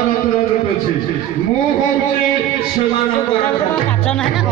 धनरत्न रूपे मु हूँ ନାହିଁ ନା କ'ଣ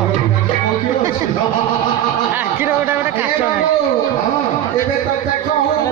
ଆଖିର ଗୋଟେ ଗୋଟେ କାଚ ନାହିଁ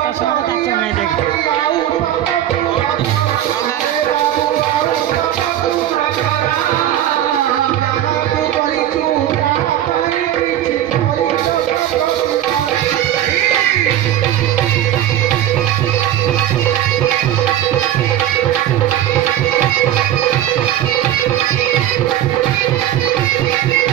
ତା ସହ କାଚ ନାହିଁ ଦେଖ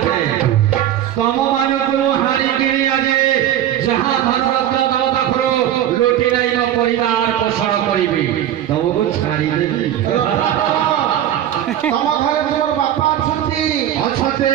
तम मान हारी किणी आज जहाँ धन रत्न तम पाखर लुटि नहीं मो परिवार पोषण करी तुमको छाड़देवी तम घर मोर बापा अच्छे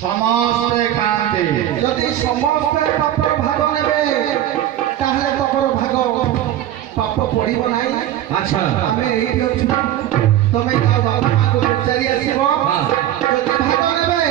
समस्ते खाते यदि समस्ते पापर भाग नेबे ताहले तपर भाग पाप पड़िबो नाही। अच्छा आमे एही अछु तमे ता बापा मां को चली आसीबो यदि भाग नेबे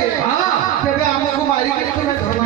तेबे हमको मारी के तमे धर्म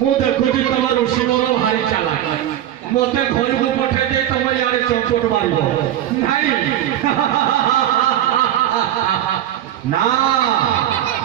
मु देखुची तुम ऋषि मोर भारी चालाक मते घर को पठे दे तुम यारे चौपट मारिबो नाही ना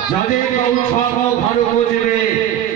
जदि कहू छो घर को जीवे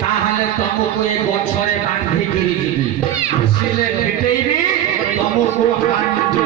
ताहले तुमको ए गछरे बांधी गिरी जीवी आसिले भेटेइबी तुमको हांडी